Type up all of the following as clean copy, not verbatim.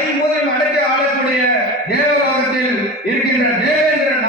ஐம்பதில் அடக்கி ஆளக்கூடிய தேவலோகத்தில் இருக்கின்ற தேவேந்திரன்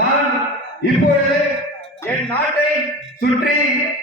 நான் இப்பொழுது என் நாட்டை சுற்றி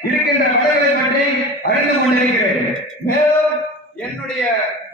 இருக்கின்ற படைகளை பற்றி அறிந்து கொண்டிருக்கிறேன். மேலும் என்னுடைய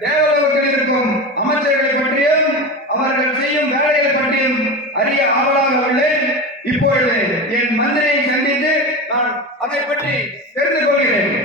தேவலோகத்தில் இருக்கும் அமைச்சர்களை பற்றியும் அவர்கள் செய்யும் வேலைகளை பற்றியும் அறிய ஆவலாக உள்ளேன். இப்பொழுது என் மந்திரியை சந்தித்து நான் அதை பற்றி தெரிந்து கொள்கிறேன்.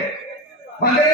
மந்திரி,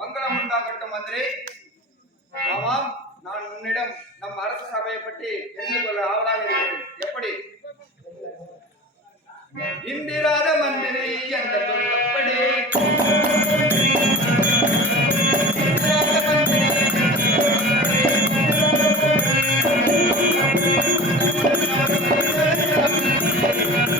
மங்களம் உண்டாகட்டும் மந்திரி. ஆமாம், நான் உன்னிடம் நம் அரசு சபையை பற்றி தெரிந்து கொள்ள ஆவலாக இருக்கிறேன். எப்படி? இந்திராத மந்திரி என்ற சொல்லப்படி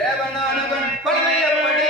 தேவனானவன் பழமையப்படி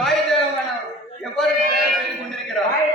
வாய் தேவனானவன் எவ்வாறு செய்து கொண்டிருக்கிறார்?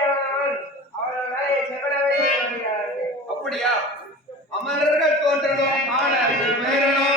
அப்படியா? அமரர்கள் தோன்றணும், ஆனால் வேறனும்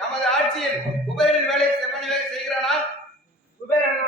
நமது ஆட்சியில் குபேரன் வேலை செவ்வனை வேலை செய்கிறானா? குபேரன்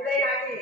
இதை நாட்டி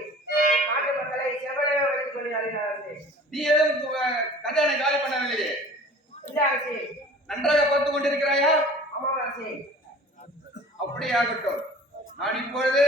நாட்டு மக்களை செவ்வனை வைத்துக் கொள்கிறார்கள். நீ எதுவும் கஜானை காலி பண்ணவில்லையே? நன்றாக பார்த்துக் கொண்டிருக்கிறாயா? அப்படியாகட்டும். நான் இப்பொழுது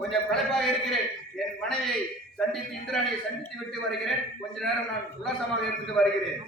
கொஞ்சம் களைப்பாக இருக்கிறேன். என் மனைவியை சந்தித்து இந்திராணியை சந்தித்து விட்டு வருகிறேன். கொஞ்ச நேரம் நான் உல்லாசமாக இருந்துட்டு வருகிறேன்.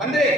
மந்திரி,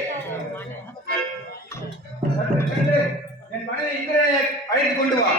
என் மனைவி இந்திராணியை அழைத்துக் கொண்டு வா.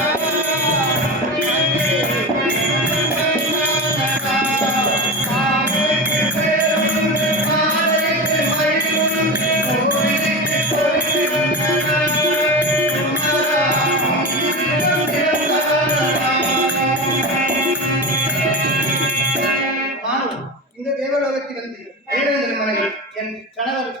தேவலோகத்தில் வந்து தேவேந்திர மனைவி என் கணவர்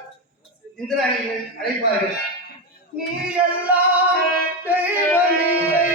இந்திராணியை அழைப்பார்கள். நீ எல்லாம் தெய்வமில்லை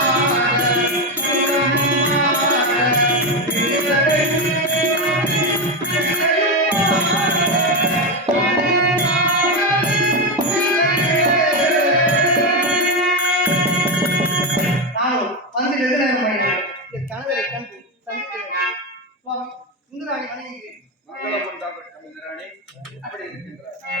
கொண்டிருக்கிறார்.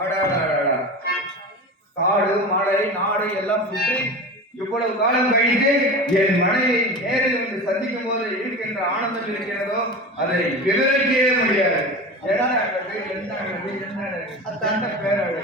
அடாடாடா, காடு மலை நாடு எல்லாம் சுற்றி இவ்வளவு காலம் கழித்து என் மனைவியை நேரில் வந்து சந்திக்கும் போது இருக்கின்ற ஆனந்தம் இருக்கிறதோ அதை விவரிக்கவே முடியாது. என்ன அழகு, என்ன அழகு, என்ன அழகு, அந்த பேரழகு.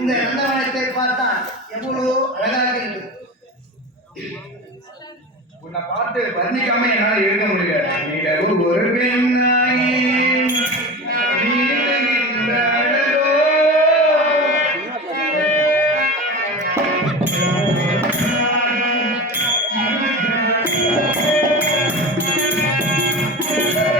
இந்த நந்தவனத்தை பார்த்தா எவ்வளவு அழகாக இருக்கு. உன்னை பார்த்து வர்ணிக்காம என்னால் இருக்க முடியாது. நிலவு ஒரு பெண்ணாயி நீந்துகின்ற அழகோ.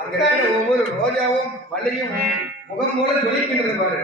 அங்க இருக்கிற ஒவ்வொரு ரோஜாவும் மல்லியும் முகம் போல ஜொலிக்கின்றது பாரு.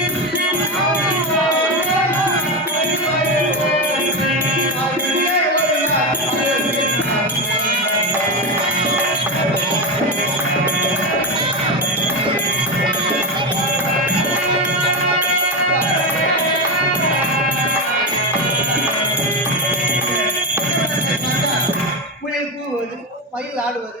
மயில் ஆடுவது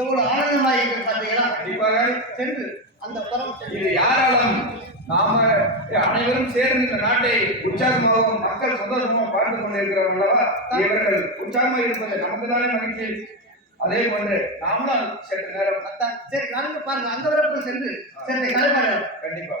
எவ்வளவு ஆனந்தமாக இருக்கிறது பார்த்தீங்களா? கண்டிப்பாக சென்று அந்த பரம் இது யாராலும் நாம அனைவரும் சேர்ந்து இந்த நாட்டை உற்சாகமாகவும் மக்கள் சந்தோஷமாக பார்த்து கொண்டிருக்கிறோம் அல்லவா? இவர்கள் உற்சாகமாக இருப்பது நமக்கு தானே மகிழ்ச்சி. அதே போன்று நாமளும் சற்று நேரம் சரி நானுங்க பாருங்க அந்த வரப்பு சென்று சென்னை கலைப்பாடு கண்டிப்பா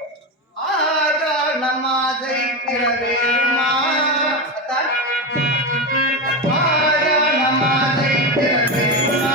ஆகா நம்மாதை பிறவேமா அத்தான் ஆகா நம்மாதை பிறவேமா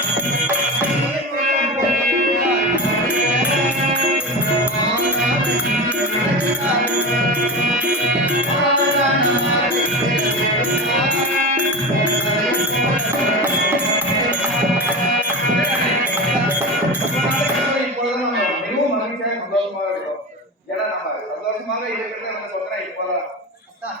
இருக்கிறத நம்ம சொல்றேன் இப்போதான். அதான்,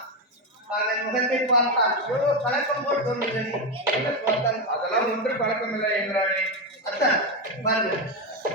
அவன் முகத்தை பார்த்தால் எவ்வளவு கலக்கம் போல் தோன்றுகிறது. என்ன பார்த்தால் அதெல்லாம் ஒன்று பழக்கம் இல்லை என்றானே. அதான் பாருங்க,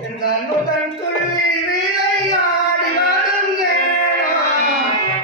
என் கண்ணுடன் துள்ளி விளையாடி வருங்க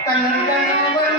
கண்ணன் கணவன்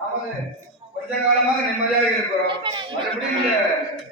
நமது கொஞ்ச காலமாக நிம்மதியாக இருக்கிறோம். மறுபடியும் இந்த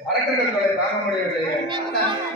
அரக்கர்கள் தொலை தாங்க முடியவில்லை.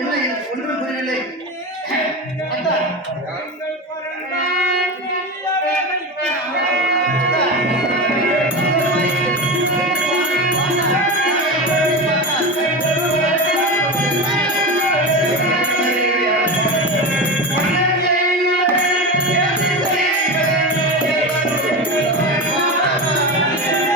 என்ன ஒன்றும் புரியவில்லை. அதான்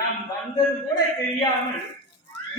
நாம் வந்தது கூட தெரியாமல்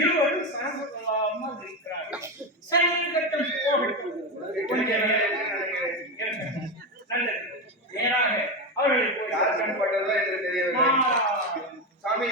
இருவரும் சரசு கொள்ளாமல் இருக்கிறார்கள். சரீரகட்டம் போகட்டும், கொஞ்சம் நல்லது. நேராக அவர்களை போய் யார் கண்பட்டதோ என்று தெரியவில்லை. சாமி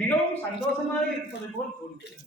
மிகவும் சந்தோஷமாக இருப்பது போல் தோன்றும்.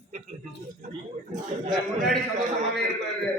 முன்னாடி சந்தோஷமாக இருப்பது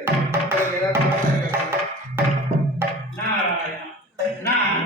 ஏதாவது நாராயணா, நான்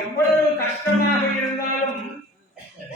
எவ்வளவு கஷ்டமாக இருந்தாலும்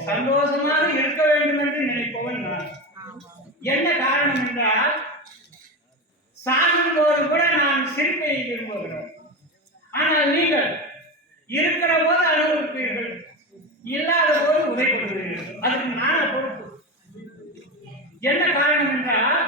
சந்தோஷமாக இருக்க வேண்டும் என்று நினைப்பவன் நான். என்ன காரணம் என்றால், சாகும்போது கூட நான் சிரிப்பை விரும்புகிறேன். ஆனால் நீங்கள் இருக்கிற போது அனுபவிப்பீர்கள், இல்லாத போது உதைப்படுகிறீர்கள். அதுக்கு நான் பொறுப்பு. என்ன காரணம் என்றால்,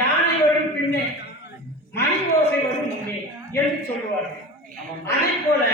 யானை வரும் பின்னே மணி ஓசை வரும் முன்னே என்று சொல்லுவார்கள். அதே போல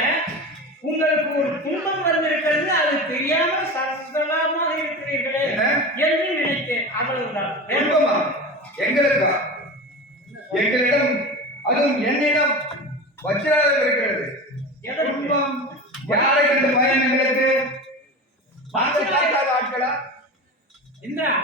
உங்களுக்கு ஒரு துன்பம் வந்திருக்கிறது, அது தெரியாமல் சரசலாமாக இருக்கிறீர்களே என்று நினைத்தேன். அவ்வளவுதான். துன்பமா? எங்களுக்கா? எங்களிடம், அதுவும் என்னிடம் வச்சிராதம் இருக்கிறது. துன்பம் யாரை கண்டு பயம் எங்களுக்கு? பார்க்காத ஆட்களா? இந்திரா,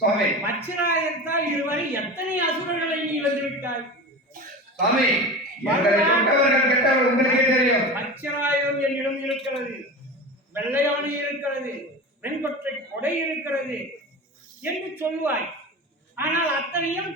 சுவாமி மச்சிராயத்தால் இதுவரை எத்தனை அசுரர்களை நீ வந்துவிட்டாய்? சாமி, எங்களை தொட்டவர்கள் கெட்டவர் உங்களுக்கே தெரியும். மச்சிராயம் என்னிடம் இருக்கிறது, வெள்ளையானை இருக்கிறது, வெண்கொற்றை கொடை இருக்கிறது என்று சொல்லுவாய். ஆனால் அத்தனையும்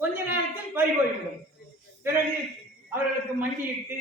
கொஞ்ச நேரத்தில் பறிபோய்விடும். பிறகு அவர்களுக்கு மண்டியிட்டு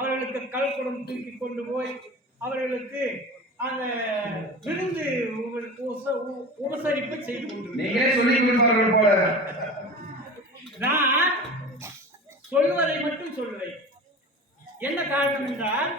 அவர்களுக்கு கல்குடம் தூக்கி கொண்டு போய் அவர்களுக்கு அந்த விருந்து உபசரிப்பு செய்து கொண்டு நீங்களே சொல்லி கொடுப்பார்கள் போல. நான் சொல்வதை மட்டும் சொல்லுவேன். என்ன காரணம் என்றால்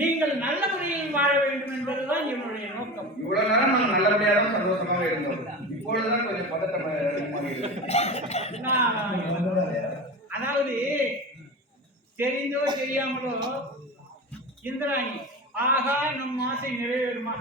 நீங்கள் நல்ல முறையில் வாழ வேண்டும் என்பதுதான் என்னுடைய நோக்கம். இவ்வளவு நேரம் நான் நல்லபடியாக சந்தோஷமாக இருந்தோம். இப்பொழுதுதான் கொஞ்சம் பதட்டமாக அதாவது தெரிந்தோ தெரியாமலோ இந்திராணி ஆகா நம் ஆசை நிறைவேறுமா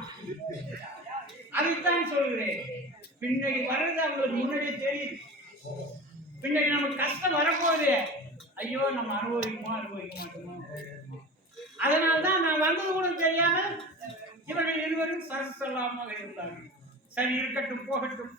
அதைத்தான் சொல்கிறேன். பின்னாடி வர்றது அவங்களுக்கு முன்னாடியே தெரியுது. பின்னாடி நமக்கு கஷ்டம் வரப்போகுது. ஐயோ நம்ம அனுபவிக்க மாட்டோமோ. அதனால்தான் நான் வந்தது கூட தெரியாம இவர்கள் இருவரும் சரசல்லாமாக இருந்தார்கள். சரி இருக்கட்டும், போகட்டும்,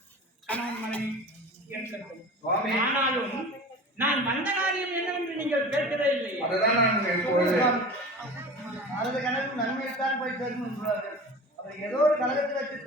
கணவன் மனைவி இருக்கட்டும். ஆனாலும் நான் வந்த காரியம் என்னவென்று நீங்கள் கேட்கவே இல்லை. அரசு கணக்கு நன்மைத்தான் போய் தரும் என்பார்கள். அவர் ஏதோ ஒரு கழகத்தில் வச்சு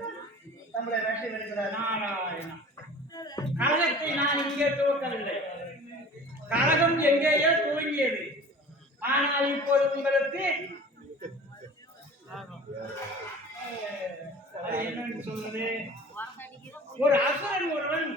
நம்மளை வேட்டை வருகிறார். நாராயணா, கழகத்தை நான் இங்கே துவக்கவில்லை. கழகம் எங்கேயோ துவங்கியது. ஆனால் இப்போது உங்களுக்கு என்னன்னு சொல்றது, ஒரு அசுரன் ஒருவன்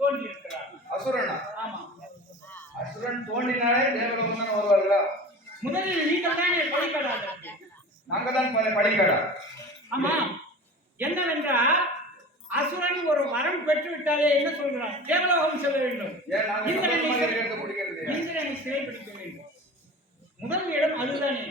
தோன்றியிருக்கிறார். அசுரனா? ஆமா. அசுரன் தோன்றினாலே தேவலோகம் தான் வருவார்களா? முதலில் நீங்கள் தானே படிக்கடா? நாங்க தான் படிக்கடா. ஆமா. என்னவென்றால் அசுரன் ஒரு வரம் பெற்றுவிட்டாலே என்ன சொல்கிறான்? தேவலோகம் செல்ல வேண்டும், இந்திரனை சிறைப்பிடிக்க வேண்டும். முதல் இடம் அதுதானே.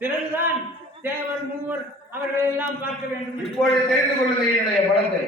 பிறகுதான் தேவர் மூவர் அவர்களை எல்லாம் பார்க்க வேண்டும். இப்பொழுது தெரிந்து கொள்ளுங்கள் என்னுடைய பலத்தை.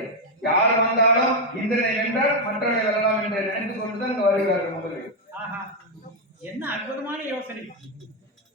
யார் வந்தாலும் இந்திரனை வென்றால் மற்றவர்கள் வரலாம் என்று நினைத்து கொண்டுதான் இங்க வருகிறார்கள் முதலில். ஆஹா, என்ன அற்புதமான யோசனை.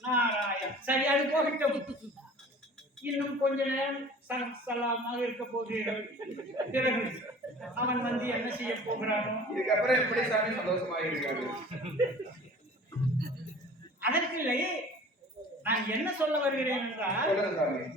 நாராயண். சரி, அது போகட்டும். இன்னும் கொஞ்ச நேரம் சலாமாக இருக்க போகிறீர்கள். பிறகு அவன் வந்து என்ன செய்ய போகிறானோ. இதுக்கப்புறம் எப்படி சாமி சந்தோஷமாக இருக்கிறது? அதற்கு இல்லையே, நான் என்ன சொல்ல வருகிறேன் என்றால்,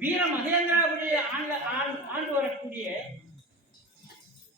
வீர மகேந்திராவுடைய ஆண்டு வரக்கூடிய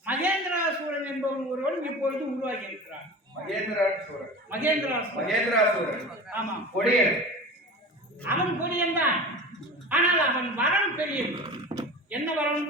மகேந்திராசூரன் என்பவன் ஒருவன் இப்பொழுது உருவாகி இருக்கிறான். மகேந்திராசூரன். ஆமா, கொடியன். அவன் கொடியன் தான். ஆனால் அவன் வரம் பெரியது. என்ன வரம்?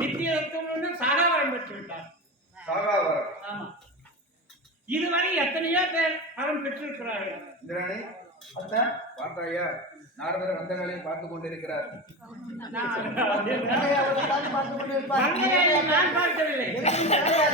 நித்தியத்துவம் சாகா வரம் பெற்று விட்டார். ஆமா. இதுவரை எத்தனையோ பேர் வரம் பெற்றிருக்கிறார்கள். இந்திராணி பார்த்தாயா? நாரதர் வந்த வேலையை பார்த்து கொண்டிருக்கிறார். நான் பார்க்கவில்லை,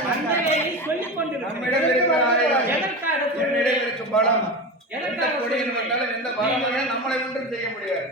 வந்த வேலையை சொல்லிக் கொண்டிருக்கிறேன். நம்மளை ஒன்றும் செய்ய முடியாது.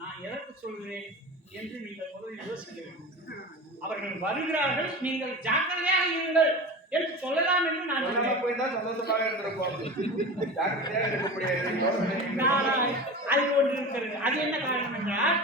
நான் எதற்கு சொல்கிறேன் என்று நீங்கள் முதலில் யோசிக்க வேண்டும். அவர்கள் வருகிறார்கள், நீங்கள் ஜாக்கிரதையாக இருங்கள் என்று சொல்லலாம் என்று நான் போய் தான் சந்தோஷமாக இருந்திருப்போம். ஜாக்கிரதையாக இருக்க முடியாது. அது ஒன்று இருக்கிறது. அது என்ன காரணம் என்றால்,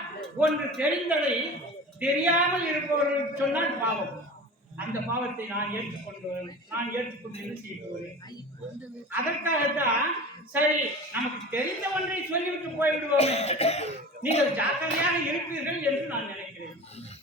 ஒன்று தெரிந்ததை தெரியாமல் இருப்பவர்கள் சொன்னால் பாவம். அந்த பாவத்தை நான் ஏற்றுக்கொண்டு என்ன செய்ய போகிறேன்? அதற்காகத்தான் சரி, நமக்கு தெரிந்த ஒன்றை சொல்லிவிட்டு போய்விடுவோமே, நீங்கள் ஜாக்கிரதையாக இருப்பீர்கள் என்று நான் நினைக்கிறேன்.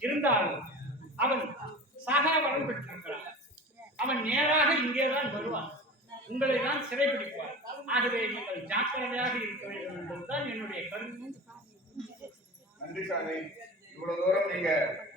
இருந்தாலும் அவன் சாகாவரம் பெற்றிருக்கிறான். அவன் நேராக இங்கேதான் வருவான், உங்களை தான் சிறைப்பிடிப்பார். ஆகவே நீங்கள் ஜாக்கிரதையாக இருக்க வேண்டும் என்பதுதான் என்னுடைய கருத்து. நன்றி சாமி. இவ்வளவு தூரம் நீங்க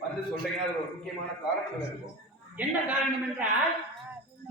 வந்து சொல்றீங்கன்னா அது ஒரு முக்கியமான காரணங்கள் இருக்கும். என்ன காரணம் என்றால்,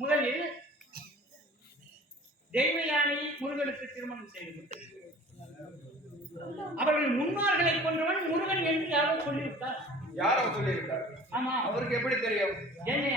முதலில் தெய்வயானை முருகனுக்கு திருமணம் செய்து அவர்கள் முன்னோர்களை கொன்றவன் முருகன் என்று யாரோ சொல்லிவிட்டார். யாரோ சொல்லிவிட்டார்? ஆமா. அவருக்கு எப்படி தெரியும்? என்னை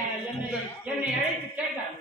அழைத்து கேட்டார்.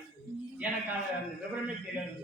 எனக்கு அந்த விவரமே தெரியாது.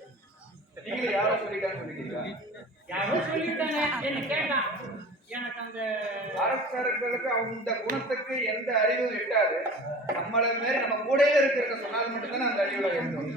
நீங்க யாரோ சொல்லிட்டாங்க? யாரோ சொல்லிட்டாங்க, என்ன கேட்டான். எனக்கு அந்த அரசர்களுக்கு அந்த குணத்துக்கு எந்த அறிவும் எட்டாது. நம்மள மேல நம்ம கூடவே இருக்கிறத சொன்னால் மட்டும்தான் அந்த அறிவுல வேண்டும்.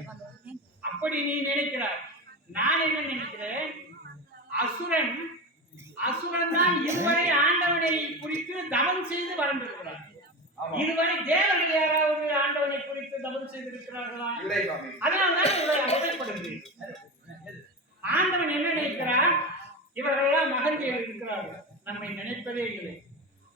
அப்படி நீ நினைக்கிறாய். நான் என்ன நினைக்கிறேன், அசுரன் தான் இதுவரை ஆண்டவனை குறித்து தவம் செய்து வளர்ந்திருக்கிறார். இதுவரை தேவர்கள் யாராவது ஆண்டவனை குறித்து தவம் செய்திருக்கிறார்களா? அதனால்தான் இவரை அவசரப்படுகிறேன். ஆண்டவன் என்ன நினைக்கிறார்? இவர்களெல்லாம் மகன்கள் இருக்கிறார்கள், நம்மை நினைப்பதே இல்லை.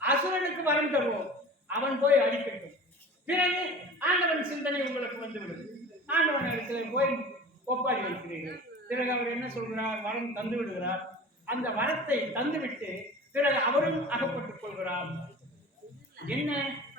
அசுரனுக்கு வரம் தருவோம், அவன் போய் அழிக்கட்டும். பிறகு ஆண்டவன் சிந்தனை உங்களுக்கு வந்துவிடும். ஆண்டவன் இடத்துல போய் ஒப்பாரி வைக்கிறீர்கள். பிறகு அவர் என்ன சொல்கிறார்? வரம் தந்து விடுகிறார். அந்த வரத்தை தந்துவிட்டு பிறகு அவரும் அகப்பட்டுக் கொள்கிறார். என்ன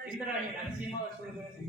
இந்திராணி ரகசியமாக சொல்கிறது?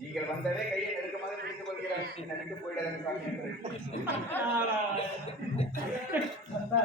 நீங்கள் வந்தவே கையை நெருக்கமாக பிடித்துக் கொள்கிறார். என்னை விட்டு போயிடாதீங்க சாமி என்று.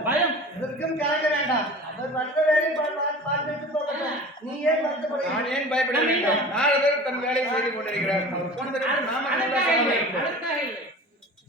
பயம். எதற்கும் கலங்க வேண்டாம். அவர் மற்ற வேலையை பார்த்துட்டு போகட்டும். நீ ஏன் வருத்தப்படுகிறீர்கள்? நான் ஏன் பயப்பட வேண்டும்? நாரதர் தன் வேலையை செய்து கொண்டிருக்கிறார். அவர் போனதற்கு நாம அதற்காக இல்லை.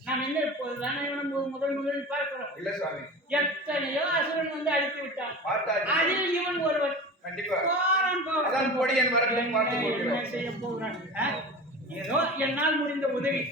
நாம் என்ன இப்போது தானே முதலில் பார்க்கிறோம். இல்ல சுவாமி, எத்தனையோ அசுரன் வந்து அழித்து விட்டான். பார்த்தாச்சு. அதில் இவன் ஒருவன் கண்டிப்பா போறான் போறான். அதான் போடி என் மரத்தையும் பார்த்து என்ன கொள்கிறோம். செய்ய போகிறான்? ஏதோ என்னால் முடிந்த உதவி.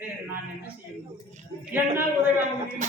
வேறு நான் என்ன செய்ய முடியும்? என்னால் உதவியாக முடியும்.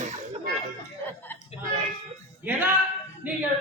ஏதோ நீங்கள்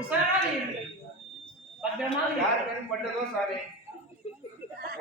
உஷாராக இருங்கள், பத்திரமாக இருங்கள். யார் கண் பட்டதோ சாமி,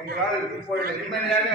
எங்களால் இப்பொழுது நிம்மதியாக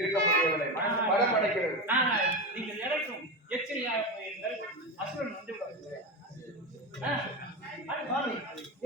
இருக்க முடியவில்லை. மனசு பலம் அடைக்கிறது. நீங்கள் எதற்கும் எச்சரிக்கையாக போயிருங்கள். அசுரன் வந்து விடுவார்கள். சுவாமி,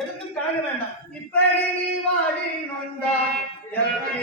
எதற்கும் கலங்க வேண்டாம். இப்படி நீ வாடி நொந்தால் எப்படி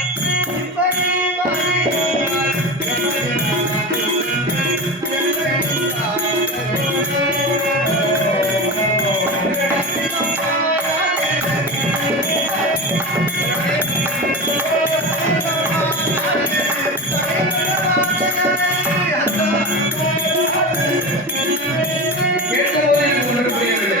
கேட்கும்போது எனக்கு ஒன்று புரியவில்லை.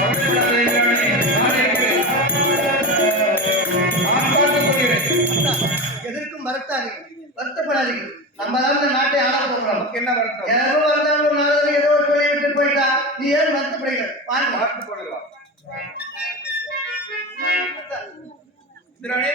கவலைப்படாத இந்திராணி, நான் இருக்கிறேன். நான் பார்த்துக் கொள்கிறேன். எதற்கும் வருத்தப்படாதீங்க. நம்ம தான் இந்த நாட்டை ஆள போகிறோம். நமக்கு என்ன வருத்தம்? யாரோ வந்தாலும் ஒரு நாளாவது ஏதோ ஒரு தொழில் விட்டு போயிட்டா நீ ஏன் வருத்தப்படுகிற? பாருங்க. பார்த்துக் கொள்ளலாம். இந்திராணி,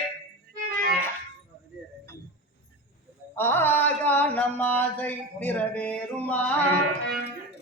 ஆகா நம்மாதை நிறைவேறுமா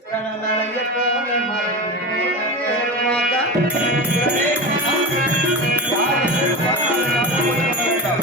கணமலைய போல மறைவேறுமாதா இந்திராணி, யார் என்று பார்த்து கொள்ள வேண்டாம்.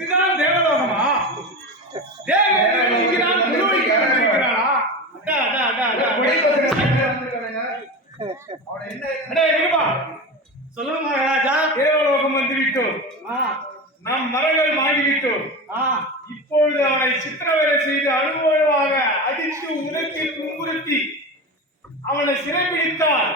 இதுதான் தேவலோகமா? சொல்லுங்க மகாராஜா, தேவலோகம் வந்துவிட்டோம். நம் மரங்கள் வாங்கிவிட்டோம். இப்பொழுது அவனை சித்திரவதை செய்து அனுபவமாக அடித்து உனக்கு துன்புறுத்தி அவனை சிறைபிடித்தால்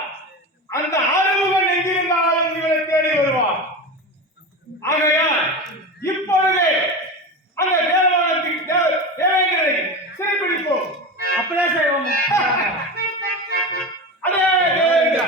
அந்த ஆறுமுகன் எங்கிருந்தாலும் இவனை தேடி வருவான். ஆகையால் இப்பொழுது அந்த தேவலோகத்துக்கு தேவேந்திரனை சிறைபிடிப்போம். அப்படியே செய்வோம்.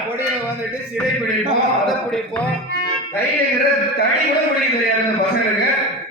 கொடியில வந்துட்டு சிறை பிடிப்போம், அதை பிடிப்போம். கையில இருக்கிற தடி கூட பிடிக்க தெரியாது இந்த பசங்களுக்கு.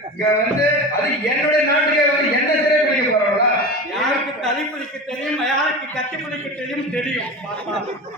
இங்க வந்து அது என்னுடைய நாட்டிலே வந்து என்ன சிறை பிடிக்க போறாங்களா? யாருக்கு தலை பிடிக்க தெரியும், யாருக்கு கத்தி பிடிக்க தெரியும்.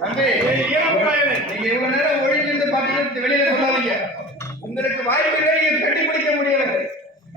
தம்பி, நீங்க இவ்வளவு நேரம் ஒழிஞ்சிருந்து பார்த்துட்டு வெளியில சொல்லாதீங்க. உங்களுக்கு வாய்ப்பு இல்லை, நீங்க கட்டி பிடிக்க முடியாது.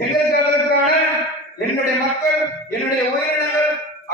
எங்களுக்கு அதற்கான என்னுடைய மக்கள், என்னுடைய உயிரினங்கள்,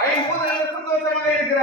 ஐம்பூதங்களுக்கு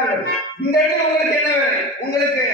இருக்கிறார்கள். இந்த இடத்துல உங்களுக்கு என்ன வேலை? உங்களுக்கு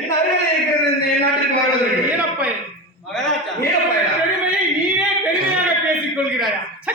என்ன அருகதை இருக்கிறது இந்த நாட்டுக்கு வருவதற்கு? ஈனப்பயன் மகாராஜா ஈனப்பயனா? பெருமையை நீனே பெருமையாக பேசிக் கொள்கிறாயா? ச்சே!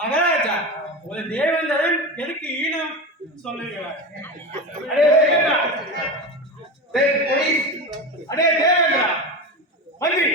மகாராஜா ஒரு தேவேந்திரன் எதுக்கு ஈனம் சொல்லுகிறார்? அடே தேவேந்திரா, போலீஸ் அடே தேவேந்திரா, மந்திரி,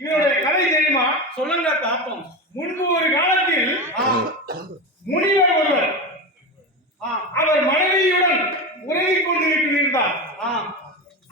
இவனுடைய கதை தெரியுமா? சொல்லுங்க பார்ப்போம். முன்பு ஒரு காலத்தில் முனிவர் ஒருவர் அவர் மனைவியுடன் உறங்கிக் கொண்டிருக்கிறார்.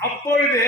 அப்பொழுது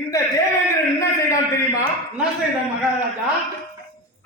இந்த தேவேந்திரன் என்ன செய்தான் தெரியுமா? என்ன செய்தார் மகாராஜா?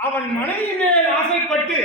அவன் மனைவி மேல் ஆசைப்பட்டு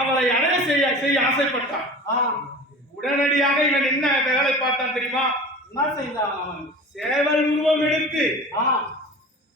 அவளை அடைய செய்ய ஆசைப்பட்டான். உடனடியாக இவன் என்ன வேலை பார்த்தான் தெரியுமா? என்ன செய்தான் அவன்? சேவல் உருவம் எடுத்து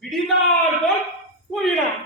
விடிந்தார் போல் கூறினான்.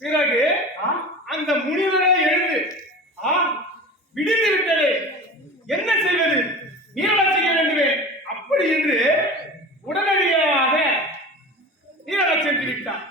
பிறகு அந்த முனிவரை எழுந்து விடிந்து விட்டது, என்ன செய்வது, நீரடச் செய்ய வேண்டுமே அப்படி என்று உடனடியாக நீரடச் சென்று விட்டான்.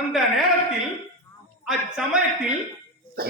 அந்த நேரத்தில் அச்சமயத்தில்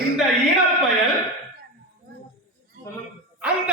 இந்த ஈனப்பயல் அந்த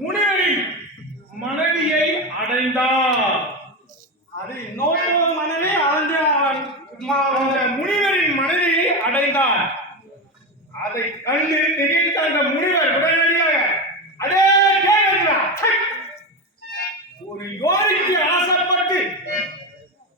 முனிவரின் மனைவியை அடைந்தார். அது இன்னொரு மனைவி அந்த அந்த முனிவரின் மனைவியை அடைந்தார். அதை கண்டு திகைத்த அந்த முனிவர் உடனடியாக, அடே தேவேந்திரா, ச்சை! ஒரு யோனிக்கு ஆசைப்பட்டு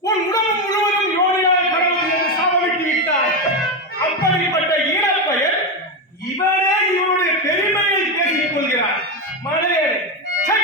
உன் உடம்பு முழுவதும் யோனியால் கடவுள் என்று சாபமிட்டு விட்டார். அப்படிப்பட்ட ஈனப்பயல் இவரே இவருடைய பெருமையை பேசிக் கொள்கிறார். மனையே, ச்சை!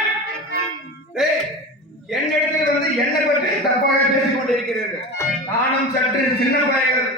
என்னிடத்தில் வந்து என்னை பற்றி தப்பாக பேசிக் கொண்டிருக்கிறீர்கள். நானும் சற்று சின்ன பையன்,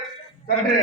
சற்று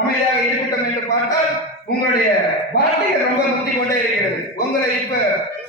அமைதியாக இருக்கட்டும் என்று பார்த்தால் உங்களுடைய வார்த்தைகள் ரொம்ப முத்தி கொண்டே இருக்கிறது. உங்களை இப்ப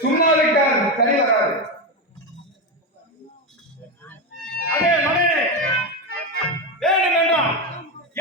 சும்மா விட்டால் சரி வராது. அதே மனையே, வேணும் வேண்டாம்,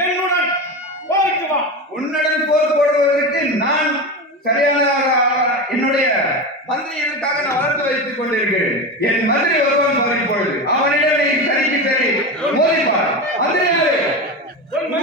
என்னுடன் போருக்கு வா. உன்னுடன் போர் போடுவதற்கு நான் சரியான என்னுடைய மந்திரியனுக்காக நான் வளர்த்து வைத்துக் கொண்டிருக்கிறேன். என் மந்திரி ஒருவன் போரின் பொழுது அவனிடம் நீ சரிக்கு சரி மோதிப்பார். மந்திரியாரே,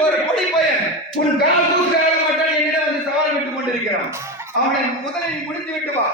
ஒரு பொடி பையன் உன் கால் தூக்காக மாட்டான் என்னிடம் வந்து சவால் விட்டுக் கொண்டிருக்கிறான். அவனை முதலில் முடித்து விட்டு வா,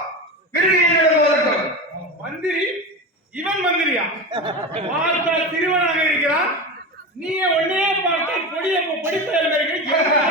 பிறகு என்னிடம் மோதட்டும். மந்திரி, இவன் மந்திரியா? பார்த்தா சிறுவனாக இருக்கிறான். நீ ஒன்னே பார்த்து படிப்பையாக பேசுகிறான்.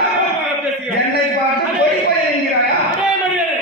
என்னை பார்த்து பொடி பையன் என்கிறாயா? அதே மரியாதை.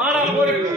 வாடா போருக்கு.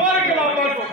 போருக்கு வா பார்ப்போம்.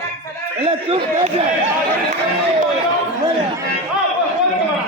போருக்கு வா.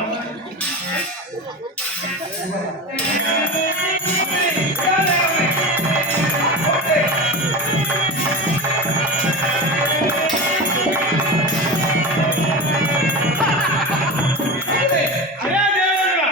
அதே தேவேந்திரா,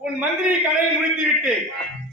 உன் மந்திரி கதையை முடித்து விட்டு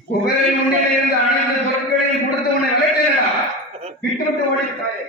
குபேரன் முன்னிலையில் இருந்து அனைத்து பொருட்களையும் கொடுத்து உன்னை விளக்கினடா. விட்டுவிட்டு ஓடித்தாயே.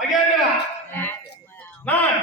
மகேந்திரா, நான்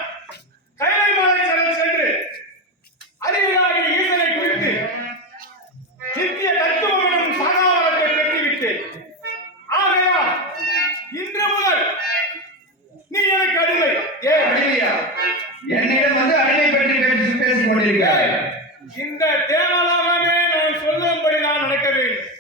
கைலை மலை சென்று அறிவிலாகிய ஈசனை குறித்து நித்திய தத்துவங்களும் சாகாவரத்தை பெற்றுவிட்டு, ஆகையால் இன்று முதல் நீ எனக்கு அடிமை. அடிமையா? என்னிடம் வந்து அடிமை பற்றி பேசிக் கொண்டிருக்கிறாய். இந்த தேவலோகமே நான் சொல்லும்படி நான் நடக்க வேண்டும்.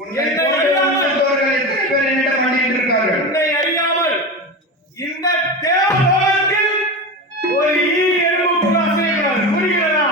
உன்னை போன்றவர்கள் எத்தனை பேர் என்னிடம் அணியிட்டு இருக்கார்கள்? உன்னை அறியாமல் இந்த தேவலோகத்தில் ஒரு ஈ எறும்பு கூட அசையக்கூடாது. புரிகிறதா?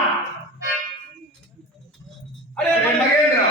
அடே மகேந்திரா,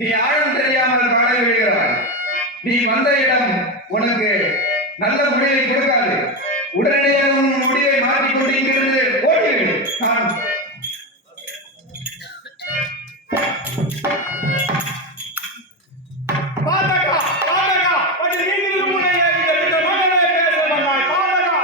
நீ ஆழம் தெரியாமல் காலை விடுகிறாய். நீ வந்த இடம் உனக்கு நல்ல முடிவை கொடுக்காது. உடனடியாக உன் முடிவை மாற்றிக்கொண்டு இங்கிருந்து ஓடிவிடு. நான் பாதகா, பாதகா, கொஞ்சம் நீங்க முன்னே இந்த மகனை பேச வந்தாய். பாதகா,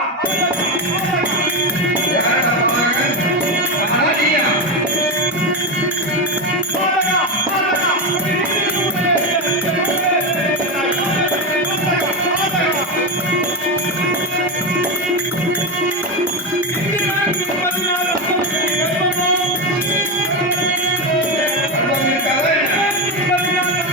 யார் நம்ம மகன்? அழகியா? பாதகா, பாதகா, கொஞ்சம் நீங்க முன்னே இந்த மகனை பேச வந்தாய். பாதகா, பாதகா.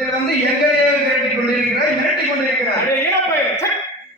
ரூபத்தில் வந்து எங்களையே மிரட்டிக் கொண்டிருக்கிறாய், மிரட்டிக் கொண்டிருக்கிறாய். அடே இனப்பயலே, சே,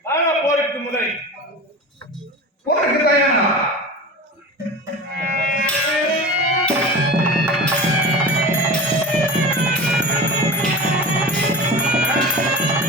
வாடா போருக்கு முதலை. போருக்கு தயாரா?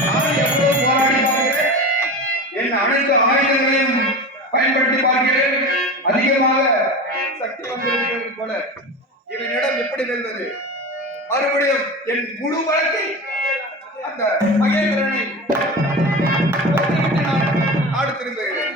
நான் எவ்வளவு போராடி பார்க்கிறேன், என் அனைத்து ஆயுதங்களையும் பயன்படுத்தி பார்க்கிறேன். அதிகமாக சக்தி வந்திருக்கிறது போல இவனிடம் எப்படி வெல்வது? மறுபடியும் என் முழு பலத்தை அந்த மகேந்திரனை போட்டுவிட்டு நான் நாடு திரும்புகிறேன்.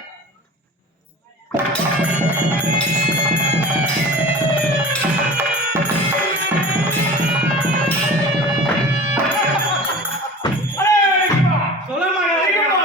அடே இனிப்பா, சொல்லுமா இனிப்பா.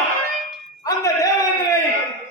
அந்த தேவேந்திரனை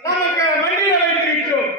நமக்கு மண்டியில் வைத்திருக்கிறோம்.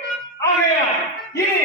ஆகையால் இனி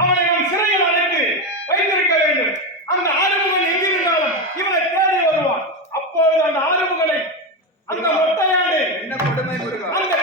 அவனை நாம் சிறையில் அடைத்து வைத்திருக்க வேண்டும். அந்த ஆறுமுகன் எங்கிருந்தாலும் இவனை தேடி வருவான். அப்பொழுது அந்த ஆறுமுகனை, அந்த மொட்டையாண்டு, என்ன கொடுமை முருகா! அந்த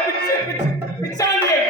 பிச்சாண்டியை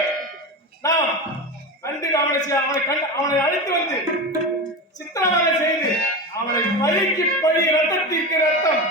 நாம் கண்டு அவனை அழைத்து வந்து சித்திரவதை செய்து அவனை பழிக்கு பழி, ரத்தத்திற்கு ரத்தம்.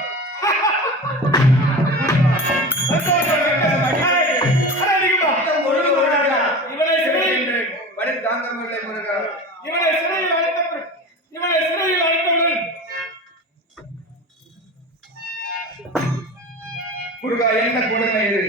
இவனை சிறையில் வழி தாங்க முடியலை முருகா. இவனை சிறையில் அழைத்தவுடன் முருகா, என்ன கொடுமை இது!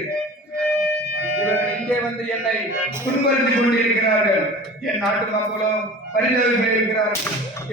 இவர்கள் இங்கே வந்து என்னை துன்புறுத்திக் கொண்டிருக்கிறார்கள். என் நாட்டு மக்களும் பரிதவிப்பில் இருக்கிறார்கள்.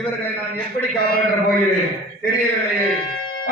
இவர்களை நான் எப்படி காப்பாற்றப் போகிறேன் தெரியவில்லையே.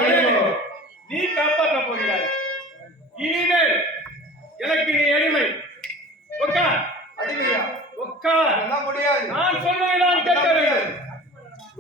ஐயோ! நீ காப்பாற்றப் போகிறாய். இனிமேல் எனக்கு நீ அடிமை. உட்கார். அடிமையா? உட்கார். அதெல்லாம் முடியாது. நான் சொல்வதை நான் கேட்க வேண்டும்.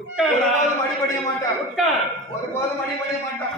உட்கார். ஒருபோதும் அடிபடிய மாட்டான். உட்கார். ஒருபோதும் அடிபடிய மாட்டான்.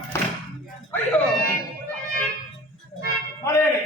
ஐயோ! மலையடி.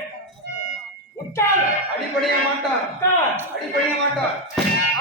உட்கார். அடிபடிய மாட்டான். உட்கார். அடிபடிய மாட்டான்.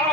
ஆ.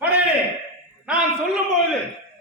மலையடி, நான் சொல்லும் பொழுது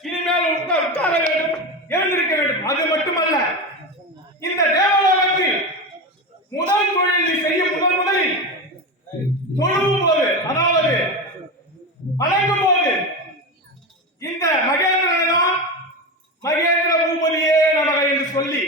இனிமேல் உட்கார வேண்டும், எழுந்திருக்க வேண்டும். அது மட்டுமல்ல, இந்த தேவாலயத்தில் முதல் தொழில் நீ செய்யும் முதலில் தொழுவும் போது, அதாவது வணங்கும் போது, இந்த மகேந்திரன் மகேந்திர பூபதியே நமக என்று சொல்லி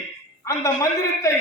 அந்த மந்திரத்தை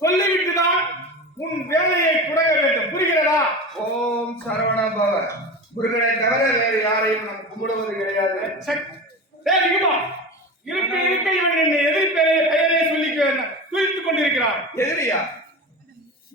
சொல்லிவிட்டுதான் உன் வேலையை தொடங்க வேண்டும். புரிகிறதா? ஓம் சரவண பவ. முருகனை தவிர வேறு யாரையும் நாம் கும்பிடுவது கிடையாது. இருக்க இவன் என்னை எதிர் பெயரை சொல்லி துதித்துக் கொண்டிருக்கிறான். எதிரியா?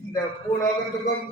இந்த பூலோகத்துக்கும்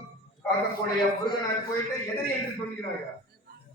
காக்கக்கூடிய முருகனை போயிட்டு எதிரி என்று சொல்கிறார்கள்.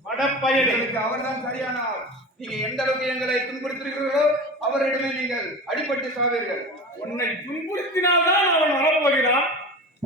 மடப்பயலுக்கு அவர்தான் சரியான ஆள். நீங்க எந்த அளவுக்கு எங்களை துன்புறுத்துகிறீர்களோ அவரிடமே நீங்கள் அடிபட்டு சாவீர்கள். உன்னை துன்புறுத்தினால்தான் அவன் வரப்போகிறான்.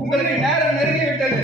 உங்களுக்கு நேரம் நெருங்கி விட்டது.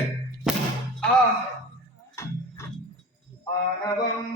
ஆணவம்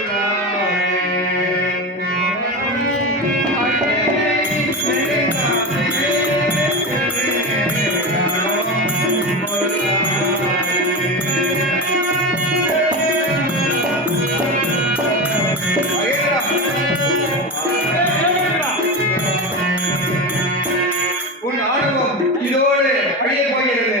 உன் ஆணவம் இதோடு அழிய போகிறது.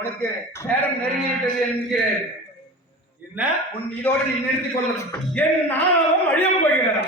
உனக்கு நேரம் நெருங்கிவிட்டது என்கிறேன். என்ன? உன் இதோடு நீ நிறுத்திக் கொள்ளும். என் ஆணவம் அழிய போகிறதா?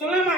சொல்லுமா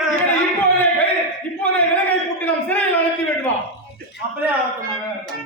இப்போதே விலங்கை கூட்டி நாம் சிறையில் அழைத்து வேண்டுமா? அப்படியே ஆகட்டும்.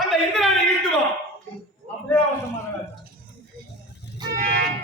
அந்த இந்திராணி இழுத்துவா. அப்படியே ஆகட்டும். Yeah.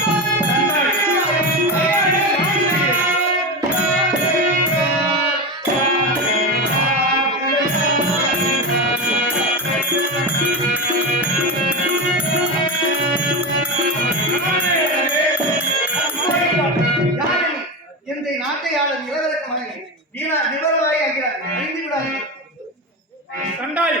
சண்டாளி,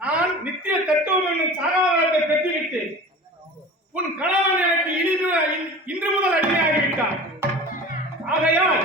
நான் நித்திய தத்துவம் என்னும் சாகாவரத்தை பெற்றுவிட்டேன். உன் கணவன் எனக்கு இன்று முதல் அடிமையாகிவிட்டான். ஆகையால்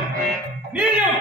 நீயும்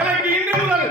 எனக்கு இன்று முதல்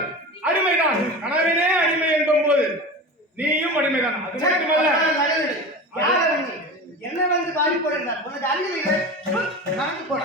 அடிமைதான். கணவனே அடிமை என்போம் போது நீயும் அடிமைதான். அது மட்டுமல்ல, என்ன வந்து பாடி போடுறார் உனக்கு அறிவில்லை நடந்து போட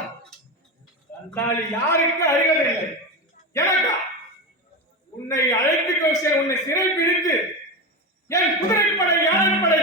சண்டாளி யாருக்கு அறிவதில்லை. எனக்கா? உன்னை உன்னை சிறை பிடித்து என் குதிரைப்படை யானைப்படை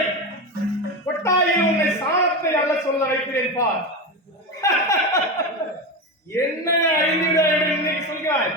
கொட்டாயில் உன்னை சாணத்தை அல்ல சொல்ல வைக்கிறேன் பார். என்ன அறிந்துவிட என்று இன்னைக்கு சொல்கிறாய்?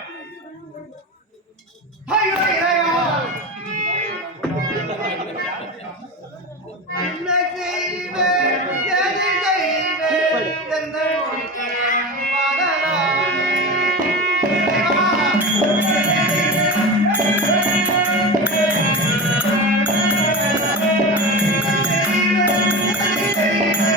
என்ன செய்வேன் எதை செய்வேன் எந்த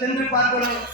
சென்று பார்க்கணும்.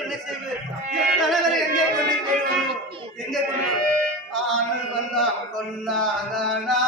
என்ன செய்வது? தலைவரை எங்கே கொண்டு எங்கே கொண்டு ஆனல் வந்தா கொல்லாதனா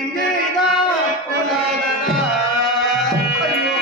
இங்கேதான் கொல்லாதனா. ஐயோ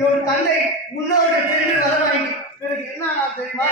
இவன் தந்தை முன்னோர்கள் சென்று வரவாங்கி பிறகு என்ன தெரியுமா?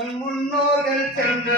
உன் முன்னோர்கள் சென்ற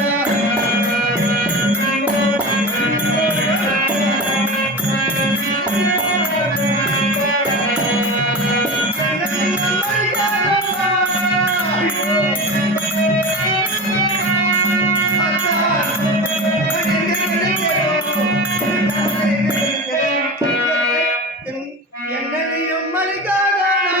என்னையும் மலிகாதனா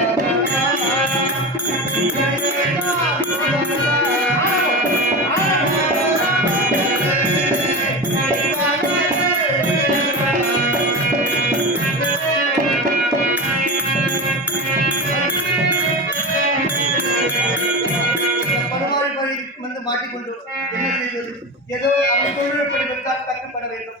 வந்து மாட்டிக்கொண்டு என்ன செய்வது? ஏதோ அவன் தொழில்நுட்படி வைத்தால் கட்டுப்பட வேண்டும்.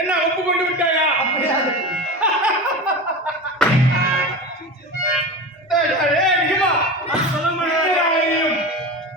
என்ன ஒப்புக்கொண்டு விட்டாயா? அப்படியே ஆகட்டும்.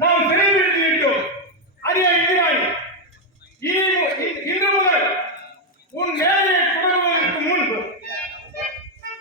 நாம் சிறைபிடித்து விட்டோம். அடியா இந்திராணி, இன்று முதல் உன் வேலையை தொடங்குவதற்கு முன்பு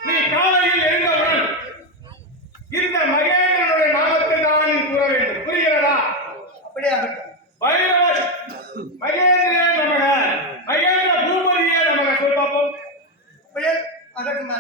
நீ காலையில் எழுந்தவுடன் இந்த மகேந்திரனுடைய நாமத்தை தான் நீ கூற வேண்டும். புரிகிறதா? அப்படியே ஆகட்டும். பைரவ மகேந்திரே நமக, மகேந்திர பூபதியே நமக. சொல் பார்ப்போம். அப்படியே ஆகட்டும்.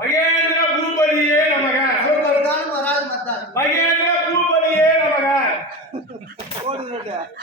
மகேந்திர பூபதியே நமக. சொல்வதுதான் வராது மத்தான். மகேந்திர பூபதியே நமக.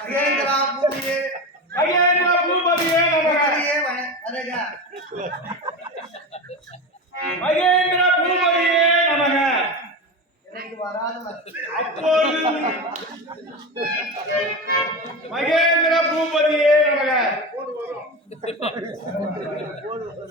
மகேந்திரா பூமியே மகேந்திர பூபதியே நமக. அதேகா மகேந்திர பூபதியே நமக. எனக்கு வராது மத்தான். அப்போது மகேந்திர பூபதியே நமக.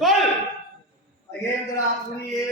சொல். மகேந்திரா பூமியே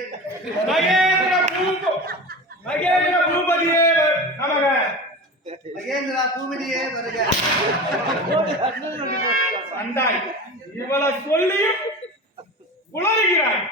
மகேந்திர பூபதியே நமக. மகேந்திரா பூமியே வருக. சண்டாய், இவளை சொல்லியும் உளறுகிறாய்.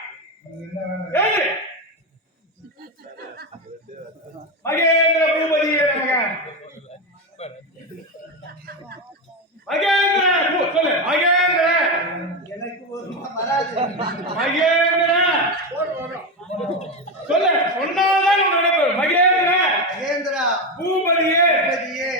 ஏழு. மகேந்திர பூபதியே நமக. மகேந்திர சொல்லு. மகேந்திர எனக்கு வராது. மகேந்திர சொல்லு. சொன்னால்தான் உன் நினைப்பு. மகேந்திர மகேந்திரா பூபதியே பூமியே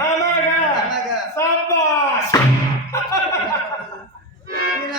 நமக. நமக. சாபாஷ்.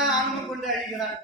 ஆணவம் கொண்டு அழிக்கிறான்.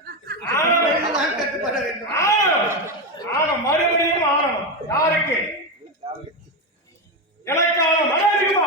ஆணவம். நான் கட்டுப்பட வேண்டும். ஆணவம் மறுபடியும் ஆணவம். யாருக்கு? எனக்கான மகாதிபா.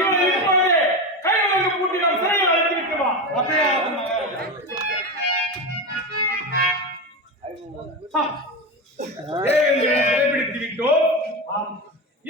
இவனை இப்பொழுதே கைவழங்கு பூட்டி நாம் சிறையில் அழைத்து விட்டுவா. அப்படியே ஆகும். தேவேந்திரனை சிறைபிடித்து விட்டோம்.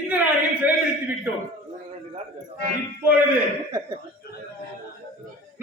இந்திராணியும் சிறைபிடித்து விட்டோம். இப்பொழுது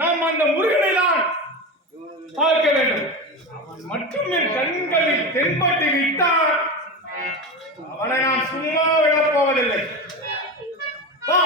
நாம் அந்த முருகனை தான் பார்க்க வேண்டும். அவன் மட்டும் என் கண்களில் தென்பட்டு விட்டால் அவனை நான் சும்மா விடப் போவதில்லை. வா,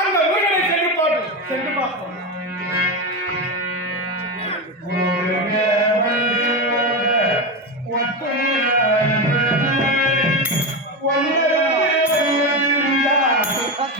அந்த முருகனை சென்று பார்ப்போம். சென்று பார்ப்போம்.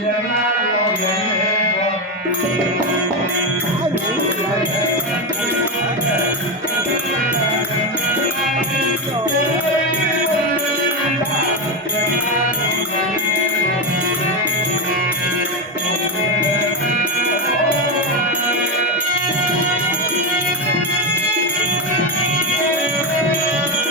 Yeah.